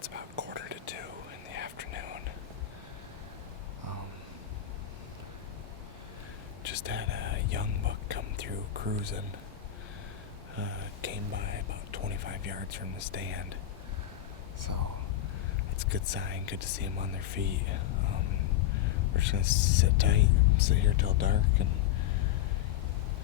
It's about 1:45 in the afternoon. Just had a young buck come through cruising. Came by about 25 yards from the stand. So it's a good sign. Good to see them on their feet. We're just gonna sit tight, sit here till dark, and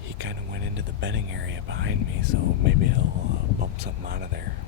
he kind of went into the bedding area behind me, so maybe he'll bump something out of there.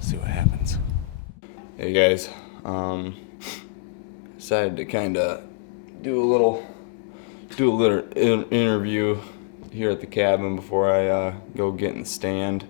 See what happens. Hey guys, decided to kind of do a little interview here at the cabin before I go get in the stand.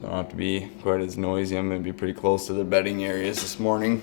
So I don't have to be quite as noisy. I'm gonna be pretty close to the bedding areas this morning.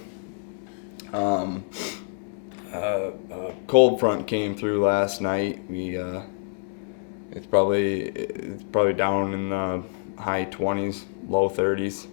A cold front came through last night. It's probably down in the high 20s, low 30s.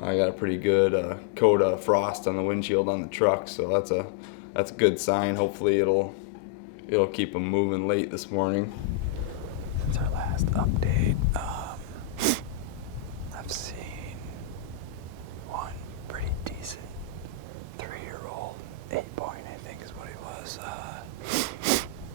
I got a pretty good coat of frost on the windshield on the truck, so that's a good sign. Hopefully it'll keep them moving late this morning. Since our last update, I've seen one pretty decent 3-year-old, 8-point, I think is what he was.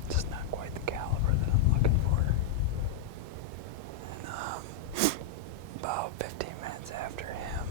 Just not quite the caliber that I'm looking for. And about 15 minutes after him,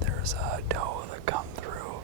there was a doe that come through.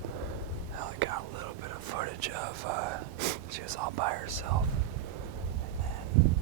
I only got a little bit of footage of. She was all by herself. And then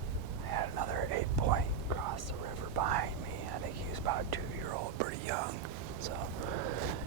I had another 8-point cross the river behind me. I think he was about a 2-year-old, pretty young. So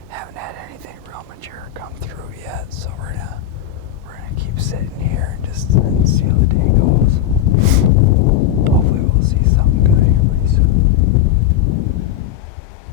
haven't had anything real mature come through yet. So we're gonna keep sitting here and just see how the day goes. Hopefully we'll see something good here pretty soon.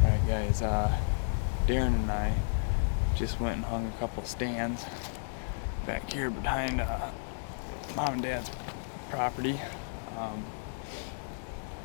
Alright guys, Darren and I just went and hung a couple stands back here behind Mom and Dad's property.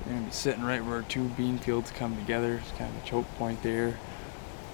We're gonna be sitting right where 2 bean fields come together. It's kind of a choke point there.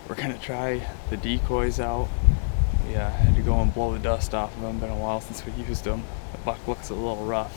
We're gonna try the decoys out. We had to go and blow the dust off of them. Been a while since we used them. The buck looks a little rough,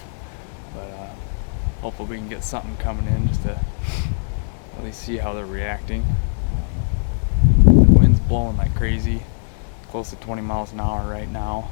but hopefully we can get something coming in just to at least see how they're reacting. The wind's blowing like crazy, close to 20 miles an hour right now,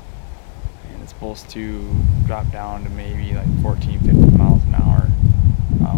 and it's supposed to drop down to maybe like 14, 15 miles an hour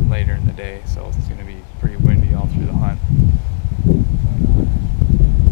later in the day, so it's going to be pretty windy all through the hunt.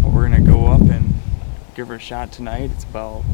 But we're going to go up and give her a shot tonight. It's about,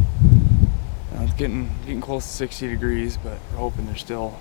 it's getting close to 60 degrees, but we're hoping they're still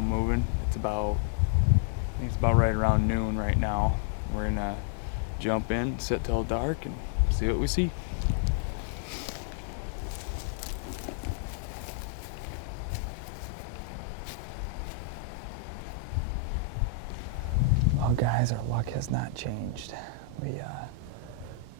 moving. I think it's about right around noon right now. We're going to jump in, sit till dark, and see what we see. Well guys, our luck has not changed. We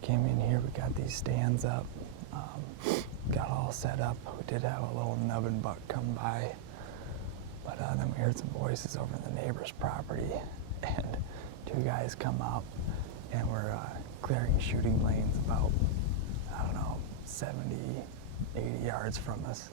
came in here, we got these stands up, got all set up. We did have a little nubbin buck come by, but then we heard some voices over in the neighbor's property, and 2 guys come up, and we're clearing shooting lanes about, 70, 80 yards from us.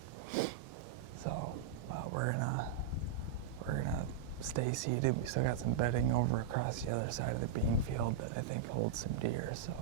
So we're gonna stay seated. We still got some bedding over across the other side of the bean field that I think holds some deer. So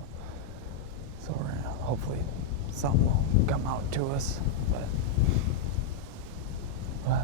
we're gonna hopefully something will come out to us, but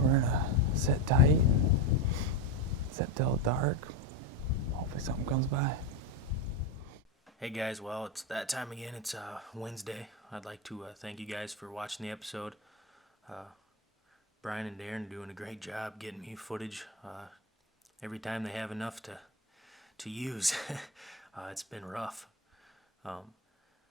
we're gonna sit tight and sit till dark. Hopefully something comes by. Hey guys, well, it's that time again. It's Wednesday. I'd like to thank you guys for watching the episode. Brian and Darren are doing a great job getting me footage every time they have enough to use. It's been rough.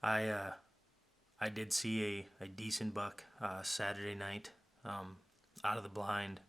I did see a decent buck Saturday night out of the blind.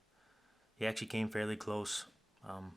He actually came fairly close,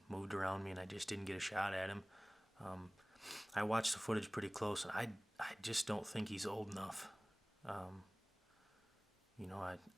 moved around me, and I just didn't get a shot at him. I watched the footage pretty close, and I just don't think he's old enough.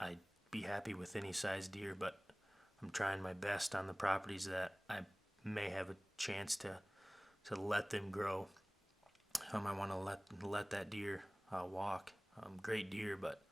I'd be happy with any size deer, but I'm trying my best on the properties that I may have a chance to let them grow. I want to let that deer walk. Great deer, but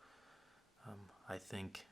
I think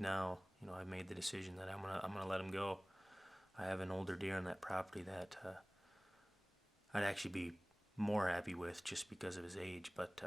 now I've made the decision that I'm gonna let him go. I have an older deer on that property that I'd actually be more happy with just because of his age. But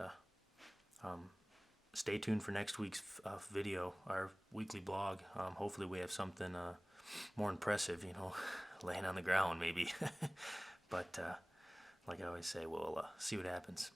stay tuned for next week's video, our weekly blog. Hopefully we have something more impressive, laying on the ground maybe. But like I always say, we'll see what happens.